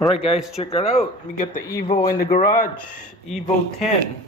Alright guys, check it out. We get the Evo in the garage. Evo 10.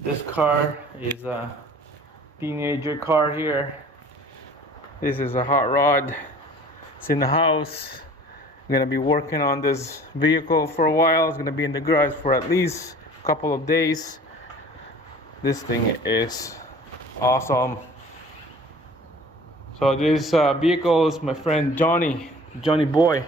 This car is a teenager car here. This is a hot rod. It's in the house. I'm gonna be working on this vehicle for a while. It's gonna be in the garage for at least a couple of days. This thing is awesome. So this vehicle is my friend Johnny Boy.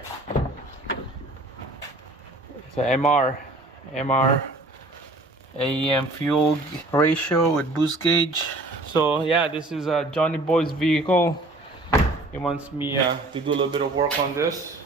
It's a MR AEM fuel ratio with boost gauge. So yeah, this is Johnny Boy's vehicle. He wants me to do a little bit of work on this.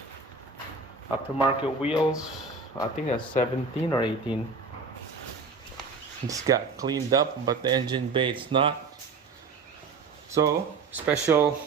Aftermarket wheels. I think that's 17 or 18. It's got cleaned up, but the engine bay it's not. So special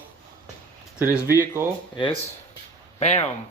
to this vehicle is bam,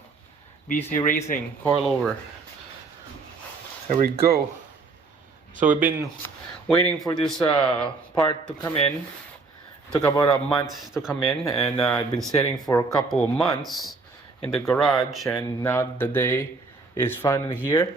BC Racing coilover. There we go. So we've been waiting for this part to come in. Took about a month to come in, and I've been sitting for a couple of months in the garage, and now the day is finally here.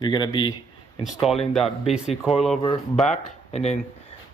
You're gonna be installing that basic coilover back and then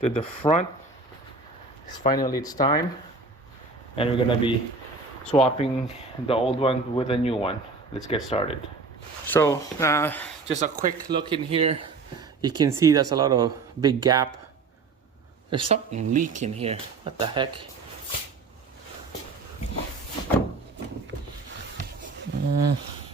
to the front. It's time, and we're gonna be swapping the old one with a new one. Let's get started. So just a quick look in here. You can see there's a lot of big gap. There's something leaking here. What the heck?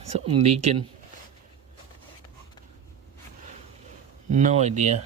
Something leaking. No idea.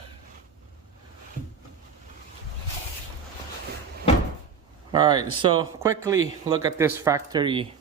Alright, so quickly look at this factory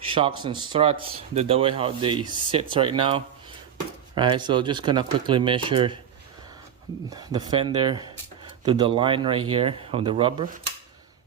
shocks and struts, the way how they sit right now. Right, so just gonna quickly measure the fender to the line right here of the rubber.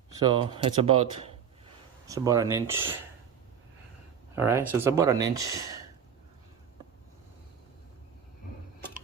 So it's about an inch. Alright, so it's about an inch.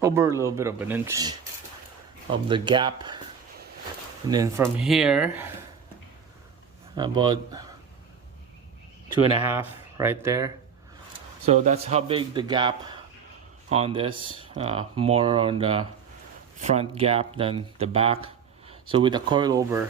Over a little bit of an inch of the gap. And then from here, about 2.5 right there. So that's how big the gap on this, more on the front gap than the back. So with the coilover,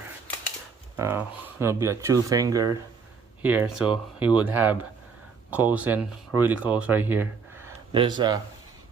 it'll be a 2-finger here, so you would have close in, really close right here. There's a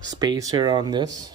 spacer on this.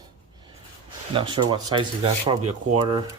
Not sure what size is that, probably a 1/4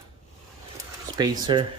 spacer.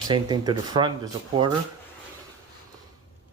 Same thing to the front, there's a 1/4.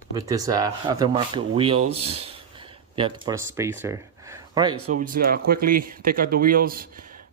With this aftermarket wheels, you have to put a spacer. Alright, so we just quickly take out the wheels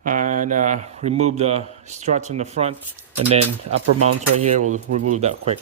and remove the struts in the front, and then upper mounts right here, we'll remove that quick.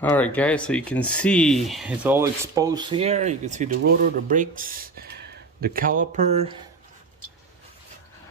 Alright guys, so you can see it's all exposed here. You can see the rotor, the brakes, the caliper.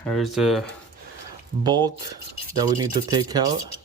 There's the bolt that we need to take out.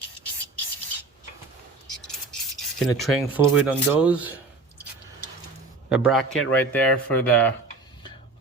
Penetrating fluid on those. The bracket right there for the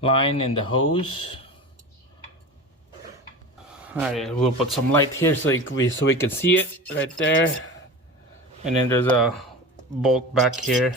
line and the hose. Alright, we'll put some light here so we can see it right there. And then there's a bolt back here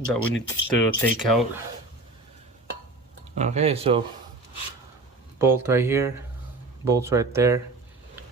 that we need to take out. Okay, so bolt right here, bolts right there,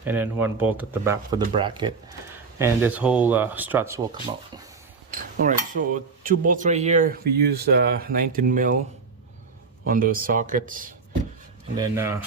and then one bolt at the back for the bracket. And this whole struts will come out. Alright, so 2 bolts right here. We use 19 mil on those sockets. And then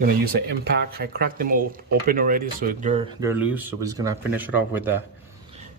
gonna use an impact. I cracked them open already, so they're loose. So we're just gonna finish it off with the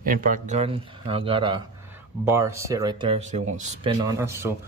impact gun. I got a bar set right there so it won't spin on us. So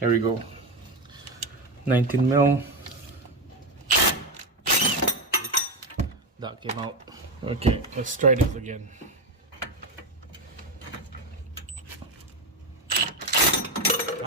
there we go. 19 mil. That came out. Okay, let's try this again.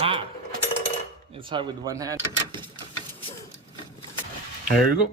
Ah, it's hard with one hand. There you go.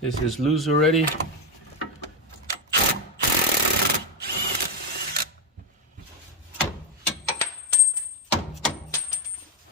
This is loose already.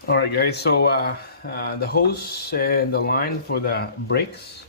Alright guys, so the hose and the line for the brakes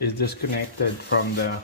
is disconnected from the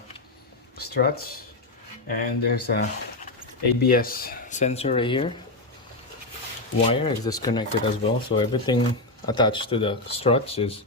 struts, and there's a ABS sensor right here. Wire is disconnected as well, so everything attached to the struts is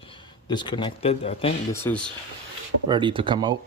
disconnected. I think this is ready to come out,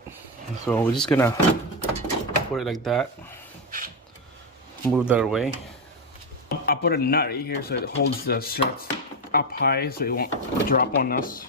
so we're just gonna put it like that, move that away. I'll put a nut right here so it holds the struts up high so it won't drop on us.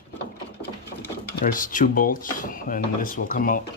There's 2 bolts and this will come out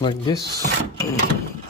like this, and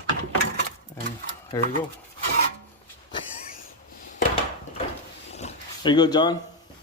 there we go. There you go, John.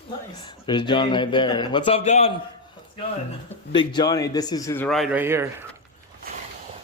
Nice. There's John right there. What's up, John? What's going? Big Johnny, this is his ride right here.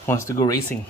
Wants to go racing.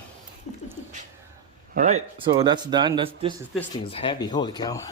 All right, so that's done. This thing is heavy. Holy cow!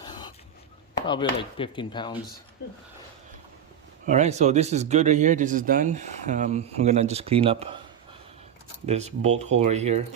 Probably like 15 pounds. All right, so this is good right here. This is done. I'm gonna just clean up this bolt hole right here,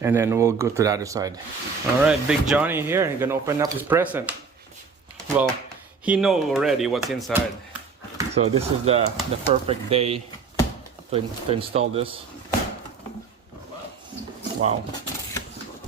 and then we'll go to the other side. All right, Big Johnny here. He's gonna open up his present. Well, he knows already what's inside. So this is the perfect day to install this. Wow.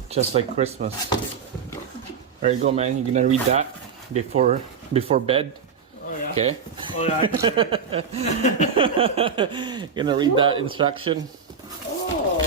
Just like Christmas. There you go, man. You're gonna read that before bed. Oh yeah. Okay. Oh yeah. You're gonna read that instruction. Oh.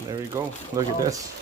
There we go. Look at this.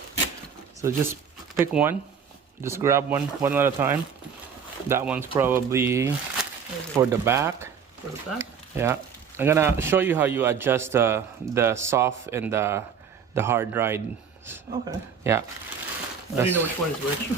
So just pick one. Just grab one at a time. That one's probably for the back. For the back? Yeah. I'm gonna show you how you adjust the soft and the hard ride. Okay. Yeah. I don't know which one is which.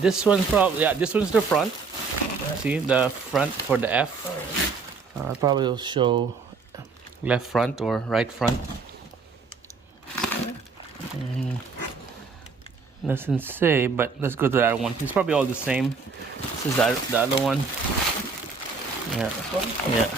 This one's probably, yeah, this one's the front. Okay. See the front for the F. Oh, yeah. Probably will show left front or right front. Doesn't say, but let's go to that one. It's probably all the same. This is the other one. Yeah. Yeah.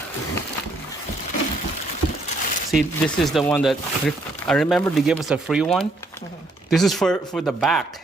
See, this is the one that I remember they gave us a free one. This is for the back.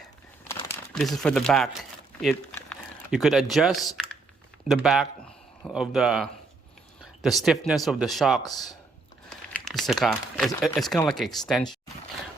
This is for the back. You could adjust the back of the stiffness of the shocks. It's kind of like an extension.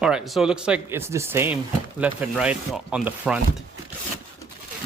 All right, so it looks like it's the same left and right on the front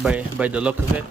by the look of it.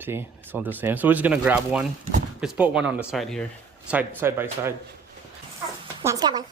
See, it's all the same. So we're just gonna grab one. Let's put one on the side here, side by side. Yeah, just grab one.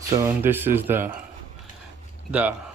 So this is the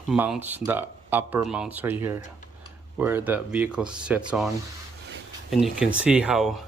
mounts, the upper mounts right here, where the vehicle sits on, and you can see how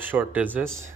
short this is.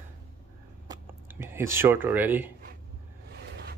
It's short already.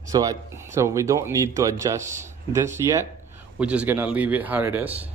So we don't need to adjust this yet. We're just gonna leave it how it is.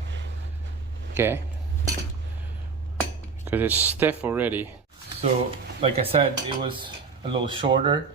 Okay. Because it's stiff already. So like I said, it was a little shorter,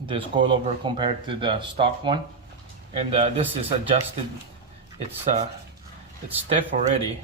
this coilover, compared to the stock one, and this is adjusted. It's stiff already,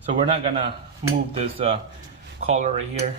so we're not gonna move this collar right here.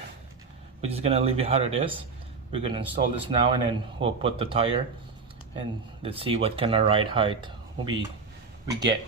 We're just gonna leave it how it is. We're gonna install this now, and then we'll put the tire, and let's see what kind of ride height we get.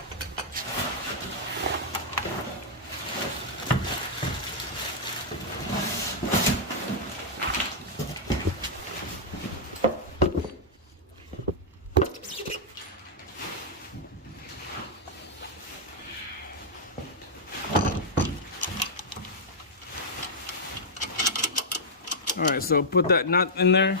All right, so put that nut in there.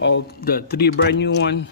All the 3 brand new one.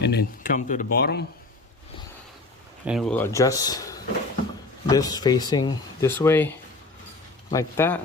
And then come to the bottom, and we'll adjust this facing this way, like that.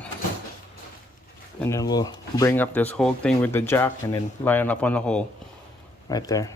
And then we'll bring up this whole thing with the jack and then line up on the hole right there.